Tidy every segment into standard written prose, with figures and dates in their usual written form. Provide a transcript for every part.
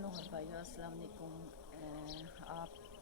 बहनों और भाइयों अस्सलाम वालेकुम।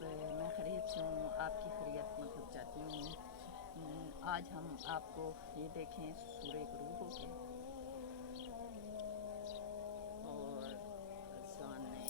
मैं खैरियत से हूँ, आपकी खैरियत मैं खुद चाहती हूँ। आज हम आपको ये देखें सूरह रूह के और सामने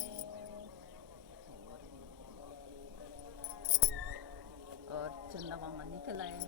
और चंदा मामा निकल आए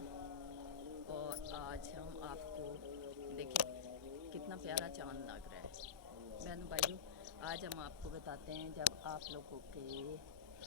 और आज हम आपको देखें कितना प्यारा चांद लग रहा है। बहनों भाइयों, आज हम आपको बताते हैं जब आप लोगों के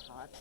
हाथ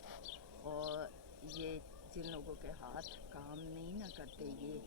और ये जिन लोगों के हाथ काम नहीं ना करते ये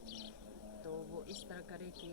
तो वो इस तरह करे कि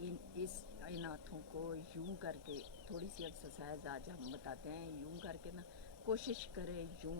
इन हाथों को यूं करके थोड़ी सी एक्सरसाइज आज हम बताते हैं। यूं करके ना कोशिश करें, यूं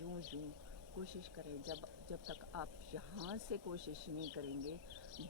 यूं यूं कोशिश करें। जब तक आप यहाँ से कोशिश नहीं करेंगे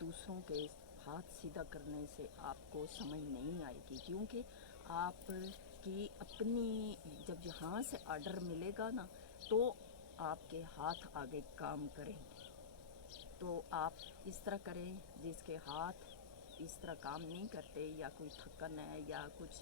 दूसरों के हाथ सीधा करने से आपको समझ नहीं आएगी, क्योंकि आपकी अपनी जब यहाँ से ऑर्डर मिलेगा ना तो आपके हाथ आगे काम करेंगे। तो आप इस तरह करें, जिसके हाथ इस तरह काम नहीं करते या कोई थकन है या कुछ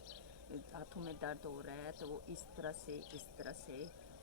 हाथों में दर्द हो रहा है तो वो इस तरह से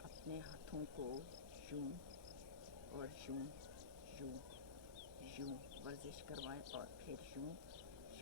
अपने हाथों को यूं और यूं यूं यूं वर्जिश करवाएं और फिर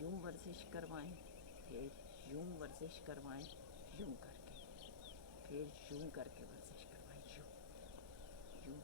यूं वर्जिश करवाएं, फिर यूं वर्जिश करवाएं, यूं करके, फिर यूं करके वर्जिश करवाएं, यूं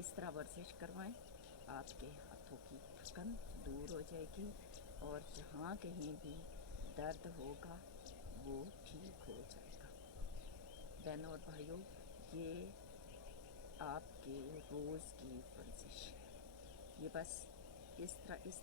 इस तरह वर्जिश करवाएं। आपके हाथों की थकन दूर हो जाएगी और जहाँ कहीं भी दर्द होगा वो ठीक हो जाएगा। बहनों और भाइयों, ये आपके रोज़ की वर्जिश है। ये बस इस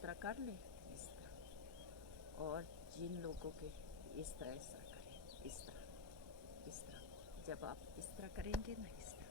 तरह कर लें, इस तरह। और जिन लोगों के इस तरह करें, इस तरह जब आप इस तरह करेंगे ना इस तरह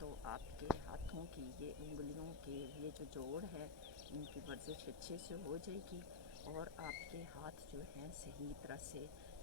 तो आपके हाथों की ये उंगलियों के ये जो जोड़ है इनकी वर्जिश अच्छे से हो जाएगी और आपके हाथ जो हैं सही तरह से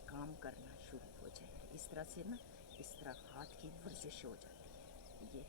काम करना शुरू हो जाएंगे। इस तरह से ना इस तरह हाथ की वर्जिश हो जाती है।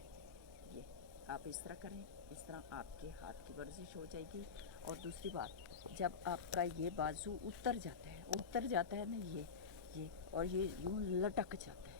ये आप इस तरह करें, इस तरह आपके हाथ की वर्जिश हो जाएगी। और दूसरी बात, जब आपका ये बाजू उतर जाता है ना ये और ये यूं लटक जाता है,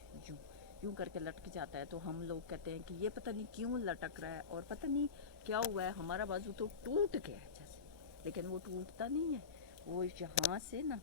यूं करके लटक जाता है तो हम लोग कहते हैं कि ये पता नहीं क्यों लटक रहा है और पता नहीं क्या हुआ है, हमारा बाजू तो टूट गया है जैसे। लेकिन वो टूटता नहीं है, वो यहाँ से ना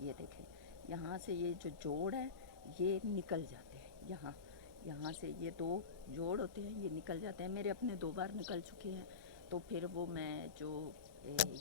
ये देखें, यहाँ से ये जो जोड़ है ये निकल जाते हैं। यहाँ से ये दो जोड़ होते हैं, ये निकल जाते हैं। मेरे अपने 2 बार निकल चुके हैं। तो फिर वो मैं जो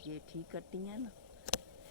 ये ठीक करती हैं ना,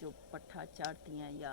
जो पट्ठा चाटती हैं या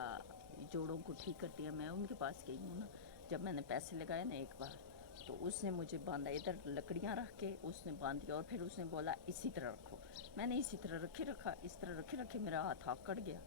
जोड़ों को ठीक करती हैं, मैं उनके पास गई हूँ ना। जब मैंने पैसे लगाए ना एक बार तो उसने मुझे बांधा, इधर लकड़ियाँ रख के उसने बांध दिया और फिर उसने बोला इसी तरह रखो। मैंने इसी तरह रखा, इस तरह रखे मेरा हाथ आकड़ गया।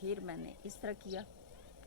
फिर मैंने इस तरह किया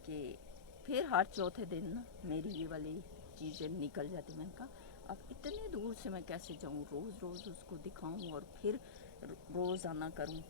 कि फिर हर चौथे दिन ना मेरी ये वाली चीज़ें निकल जाती। मैंने कहा अब इतने दूर से मैं कैसे जाऊँ, रोज़ उसको दिखाऊँ और फिर रोज़ आना करूँ,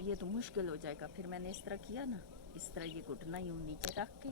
ये तो मुश्किल हो जाएगा। फिर मैंने इस तरह किया ना, इस तरह ये घुटना यूँ नीचे रख के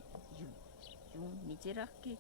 यूँ नीचे रख के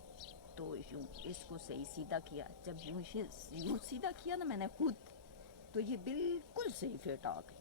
तो यूँ इसको सही सीधा किया। जब यूँ सीधा किया ना मैंने खुद, तो ये बिल्कुल सही फिट आ गई।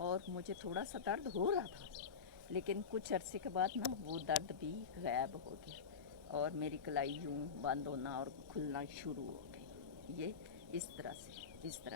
और मुझे थोड़ा सा दर्द हो रहा था लेकिन कुछ अरसे के बाद ना वो दर्द भी गायब हो गया और मेरी कलाई यूँ बंद होना और खुलना शुरू हो गई। ये इस तरह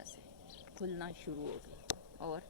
से खुलना शुरू हो गई। और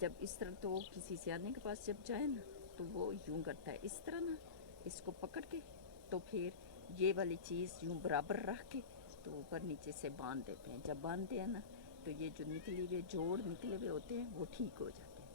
जब इस तरह तो किसी सियाने के पास जब जाए ना तो वो यूँ करता है इस तरह ना, इसको पकड़ के तो फिर ये वाली चीज़ यूँ बराबर रख के तो ऊपर नीचे से बांध देते हैं। जब बांधते हैं ना तो ये जो निकले हुए जोड़ निकले हुए होते हैं वो ठीक हो जाते हैं।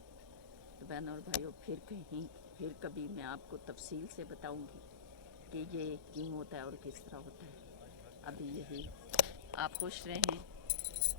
तो बहनों और भाइयों, फिर कभी मैं आपको तफसील से बताऊंगी कि ये क्यों होता है और किस तरह होता है। अभी यही आप खुश रहें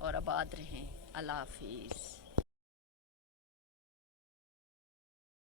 और आबाद रहें। अल्लाह हाफिज़।